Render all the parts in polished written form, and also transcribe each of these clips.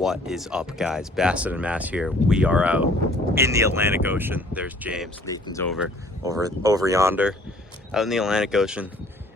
What is up, guys? Bassett and Mass here. We are out in the Atlantic Ocean. There's James. Nathan's over yonder, out in the Atlantic Ocean,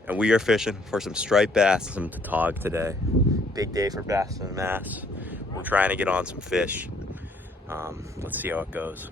and we are fishing for some striped bass, some tautog today. Big day for Bassett and Mass. We're trying to get on some fish. Let's see how it goes.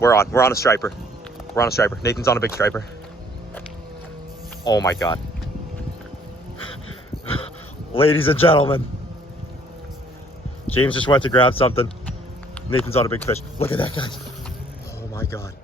We're on a striper. We're on a striper. Nathan's on a big striper. Oh my God. Ladies and gentlemen, James just went to grab something. Nathan's on a big fish. Look at that, guys. Oh my God.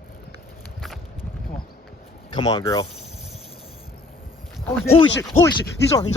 Come on. Come on, girl. Oh, holy shit, holy shit. He's on.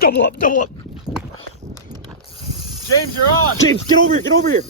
Double up. James, you're on. James, get over here.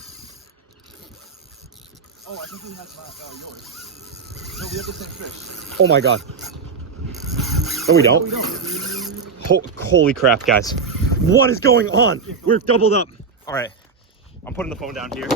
Oh, I think he has yours. No, we have the same fish. Oh my God. No, we don't. Holy crap, guys. What is going on? We're doubled up. All right, I'm putting the phone down here.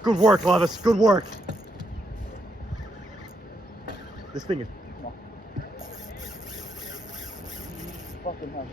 Good work, Levis, good work. This thing is... Fucking hell.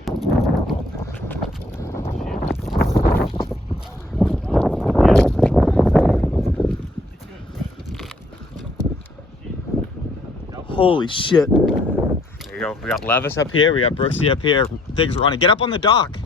Holy shit. There you go. We got Levis up here. We got Brooksy up here. Things running. Get up on the dock.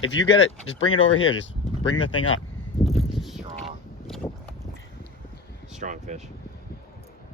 If you get it, just bring it over here. Just bring the thing up. Strong fish.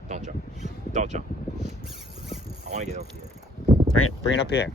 Don't jump. I want to get over here. Bring it up here.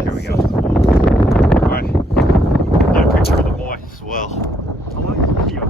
Here we go. All right. Get a picture of the boy as well. I want to video.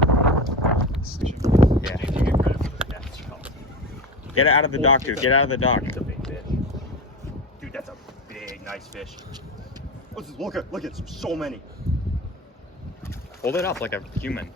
Yeah. James, you get credit for the catch. Get it out of the dock, dude. Get out of the dock. It's a big fish. Dude, that's a big, nice fish. Look at so many. Hold it up like a human.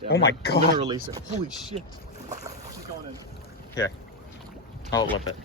Yeah, Oh my I'm God. gonna release it. Holy shit. She's going in. Here. I'll whip it.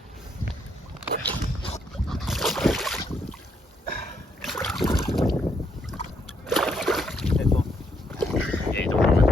Yeah, don't whip it.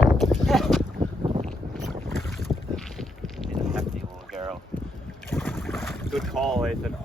She's a hefty little girl. Good call, Ethan.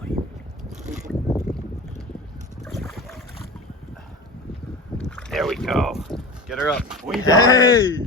There we go. Get her up. Hey!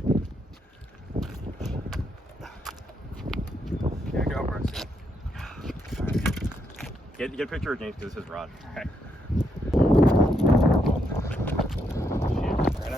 Here you go, Mercy. Get a picture of James because this is rod. Okay.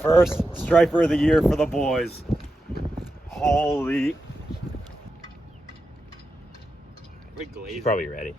First striper of the year for the boys. Holy. She's probably ready.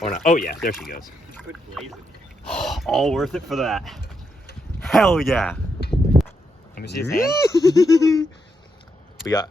Or not. Oh yeah, there she goes. Good glazing. All worth it for that. Hell yeah. Let me see his hand. We got...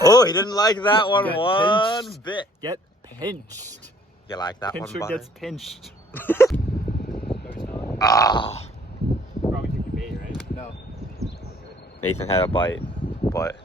Oh, he didn't like that one one pinched. bit. Get pinched. You like that Pincher one, gets pinched. Ah. Probably take your bait, right? No. Nathan had a bite, but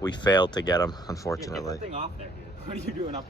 we failed to get him, unfortunately. Get the thing off there, dude. What are you doing up?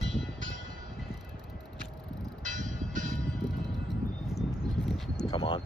Come on.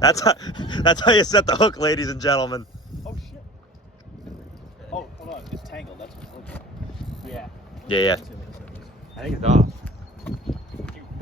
That's how you set the hook, ladies and gentlemen. Oh shit. Oh, hold on. It's tangled. That's what's looking. Yeah. Yeah. I think it's off.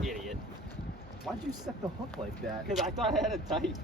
You idiot. Why'd you set the hook like that? Because I thought I had it tight.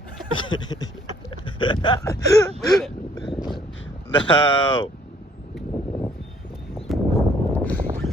Look at it. No.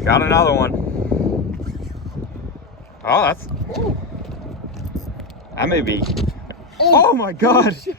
Got another one. Oh, that's... Ooh. That may be... Oh my God. You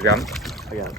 got him? I got it.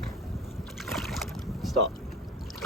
Stop.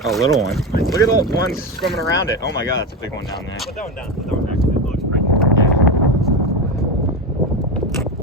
A little one. Look at the one swimming around it. Oh my God, that's a big one down there. Put that one down. Put that one back. It looks right. Yeah.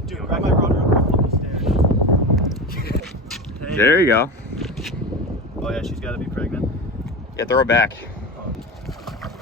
Dude, grab my rod real quick up the stairs. There you go. Oh yeah, she's got to be pregnant. Yeah, throw her back.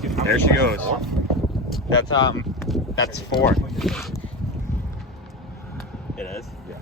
Dude, There she goes. That's 4. It is? Yeah.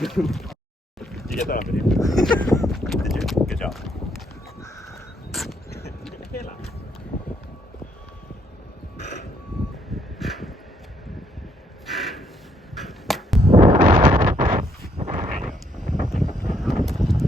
You get that on video? Did you? Good job.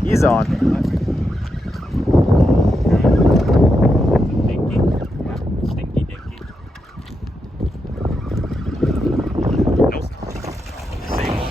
He's on. Dinky. Stinky dinky. Nope. Same one.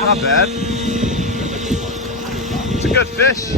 Not bad. It's a good fish.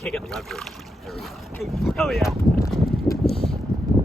Can't get the leverage. There we go. Hell yeah.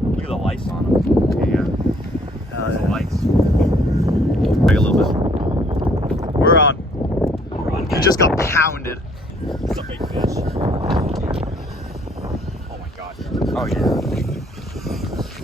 Look at the lights on them. Yeah. There's the lights. Take a little bit. We're on. He Guys. just got pounded. It's a big fish. Oh my god. Oh yeah.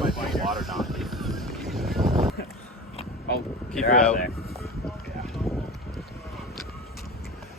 My funny water donkey. Oh, Keep her out. there. Yeah.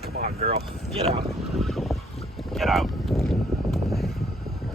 Come on, girl. Get out. Get out.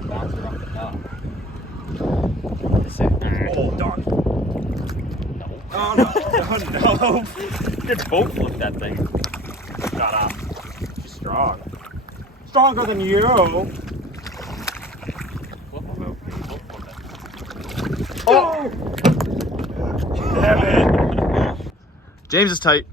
Bounce her off the top. Oh, dog. No. Oh, no. No. Good boat flip that thing. Shut up. She's strong. Stronger than you. Flip them out. Oh! Damn it. James is tight.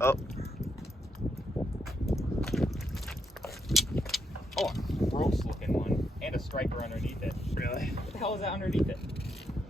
Oh. Oh, a gross looking one. And a striker underneath it. Really? What the hell is that underneath it?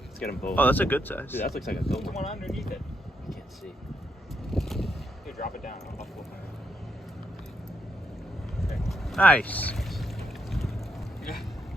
Let's get them both. Oh, that's a good size. Dude, that looks like a good one underneath it. I can't see. Dude, drop it down. I'll flip it. Okay. Nice. Yeah.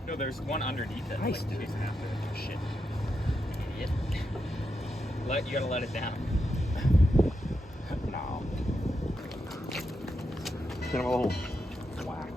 No, there's one underneath it. Nice, like, dude. chasing after it. Shit. Idiot. You gotta let it down. No. Get him a little whack.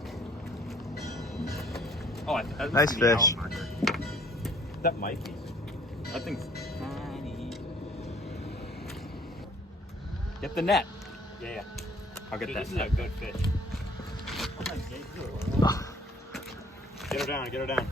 Oh, that Nice must be the fish. alligator. That might be. That thing's tiny. Get the net. Yeah. I'll get that. This is a good fish. Get her down, get her down.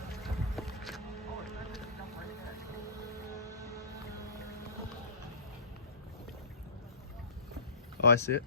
Oh, I see it.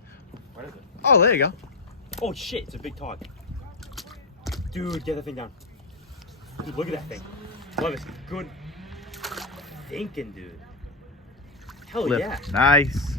What is it? Oh, there you go. Oh shit, it's a big tog. Dude, get that thing down. Dude, look at that thing. Love it. Good thinking, dude. Hell Lift. yeah. Nice.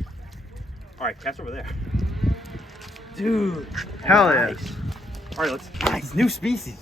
Alright, cast over there. Dude. Hell yeah. nice. Alright, let's. Nice, new species.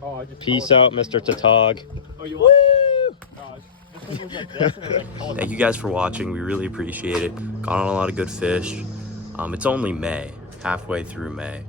Oh, I just Peace out, Mr. Tautog. Oh, you want? This thing was like this, and it was like Thank you guys for watching. We really appreciate it. Got on a lot of good fish. It's only May, halfway through May.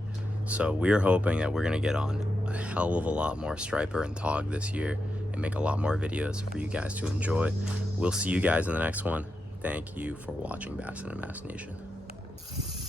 So we're hoping that we're gonna get on a hell of a lot more striper and tog this year and make a lot more videos for you guys to enjoy. We'll see you guys in the next one. Thank you for watching Bassin and Mass Nation.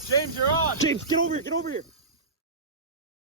James, you're on. James, get over here, get over here.